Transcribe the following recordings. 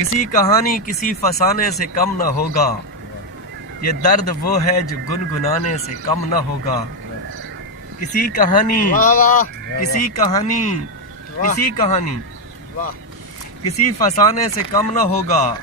کسی کہانی کسی فسانے سے کم نہ ہوگا، یہ درد وہ ہے جو گنگنانے سے کم نہ ہوگا۔ کسی کہانی کسی کہانی کسی کہانی کسی فسانے سے کم نہ ہوگا،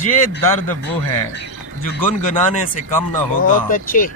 یہ درد وہ ہے جو گنگنانے سے کم نہ ہوگا۔ بہت اچھے۔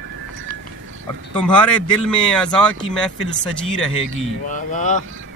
اور تمہارے دل میں عزا کی محفل سجی رہے گی،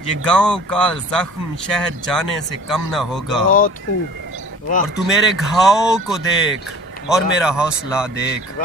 یہ گاؤں کا زخم شہر جانے سے کم نہ ہوگا۔ بہت خوب۔ اور تو میرے گھاؤں کو دیکھ اور میرا حوصلہ دیکھ،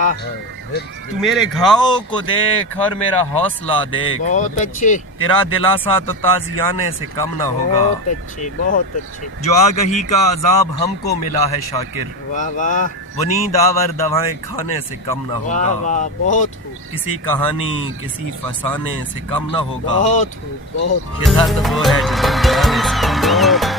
تو میرے گھاؤں کو دیکھ اور میرا حوصلہ دیکھ، بہت اچھے۔ تیرا دلاسا تو تازیانے سے کم نہ ہوگا۔ بہت اچھے، بہت اچھے۔ جو آگہی کا عذاب ہم کو ملا ہے شاکر، واہ واہ وہ نیند آور دوائیں کھانے سے کم نہ واہ ہوگا۔ واہ، بہت خوب، کسی کہانی کسی فسانے سے کم نہ ہوگا، بہت خوب، بہت خوب۔ یہ درد وہ ہے جو گنگنانے سے کم نہ ہوگا۔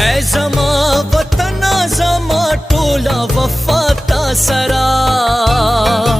اے زما وطن زما ٹولا وفا تا سرا